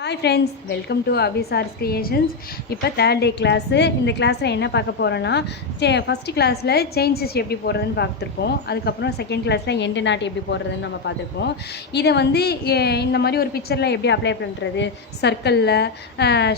Hi friends, welcome to Abisar's creations. இப்போ third day class. இந்த கிளாஸில் என்ன பார்க்க போகிறோன்னா, ஃபஸ்ட்டு கிளாஸில் செயின் ஸ்டிச் எப்படி போடுறதுன்னு பார்த்துருப்போம். அதுக்கப்புறம் செகண்ட் கிளாஸில் எண்டு நாட் எப்படி போடுறதுன்னு நம்ம பார்த்துருப்போம். இதை வந்து இந்த மாதிரி ஒரு பிக்சரில் எப்படி அப்ளை பண்ணுறது, சர்க்கிளில்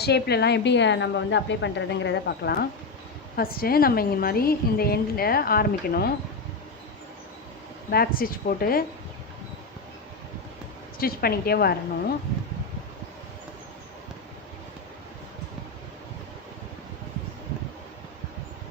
ஷேப்லலாம் எப்படி நம்ம வந்து அப்ளை பண்ணுறதுங்கிறத பார்க்கலாம். ஃபஸ்ட்டு நம்ம இந்த மாதிரி இந்த எண்டில் ஆரம்பிக்கணும். பேக் ஸ்டிச் போட்டு ஸ்டிச் பண்ணிக்கிட்டே வரணும்.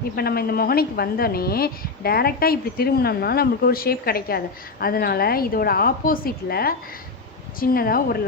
இப்போ நம்ம இந்த மொகனைக்கு வந்தோடனே டைரெக்டாக இப்படி திரும்பினோம்னா நம்மளுக்கு ஒரு ஷேப் கிடைக்காது. அதனால் இதோட ஆப்போசிட்டில் சின்னதாக ஒரு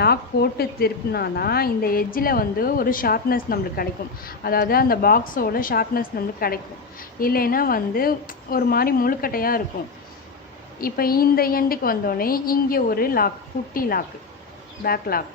லாக் போட்டு திருப்பினா தான் இந்த எட்ஜில் வந்து ஒரு ஷார்ப்னஸ் நம்மளுக்கு கிடைக்கும். அதாவது அந்த பாக்ஸோட ஷார்ப்னஸ் நம்மளுக்கு கிடைக்கும். இல்லைன்னா வந்து ஒரு மாதிரி முழுக்கட்டையாக இருக்கும். இப்போ இந்த எண்டுக்கு வந்தோடனே இங்கே ஒரு குட்டி லாக்கு, பேக் லாக்.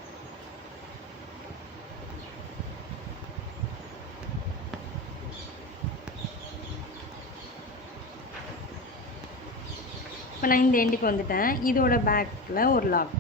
இப்போ நான் இந்த எண்டுக்கு வந்துட்டேன். இதோட பேக்கில் ஒரு லாக்.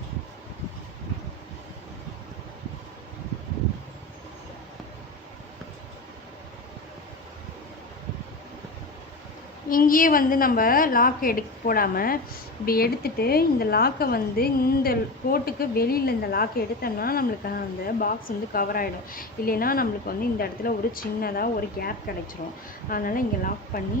இங்கேயே வந்து நம்ம லாக்கை போடாமல் இப்படி எடுத்துகிட்டு இந்த லாக்கை வந்து இந்த கோட்டுக்கு வெளியில் இந்த லாக்கை எடுத்தோம்னா நம்மளுக்கு அந்த பாக்ஸ் வந்து கவர் ஆகிடும். இல்லைன்னா நம்மளுக்கு வந்து இந்த இடத்துல ஒரு சின்னதாக ஒரு கேப் கிடைச்சிரும். அதனால் இங்கே லாக் பண்ணி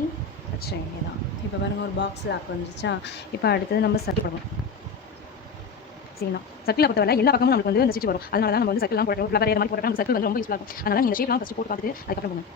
வச்சேன். இங்கே தான் இப்போ பாருங்கள், ஒரு பாக்ஸ் லாக் வந்துச்சா. இப்போ அடுத்தது நம்ம சர்க்கிள் பண்ணுவோம். சரிங்களா, சர்க்கிளை பொறுத்தவரை எல்லா பக்கமும் நம்மளுக்கு வந்து இந்த ஸ்டிச் வரும். அதனால தான் நம்ம வந்து சர்க்கிள்லாம் போடுறோம். ஃப்ளவர் ஏற மாதிரி போடுறோம். நம்ம சர்க்கிள் வந்து ரொம்ப யூஸ்ஃபுல்லாக இருக்கும். அதனால் இந்த ஷேப்லாம் ஃபஸ்ட்டு போட்டு பார்த்துட்டு அதுக்கப்புறம் போங்க.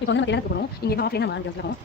இப்போ வந்து நம்ம தேர்ந்து போகணும். இங்கே ஆஃப் லைன் மாறி வச்சுருக்கோம்.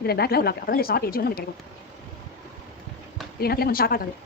இதில் பேக்கில் ஒரு லாக். அப்போ தான் இந்த ஷார்ப் எட்ஜ் வந்து நமக்கு கிடைக்கும். இல்லைன்னா கொஞ்சம் ஷார்ப்பாக இருக்காது.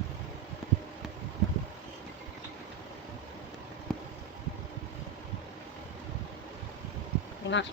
இந்த மாதிரி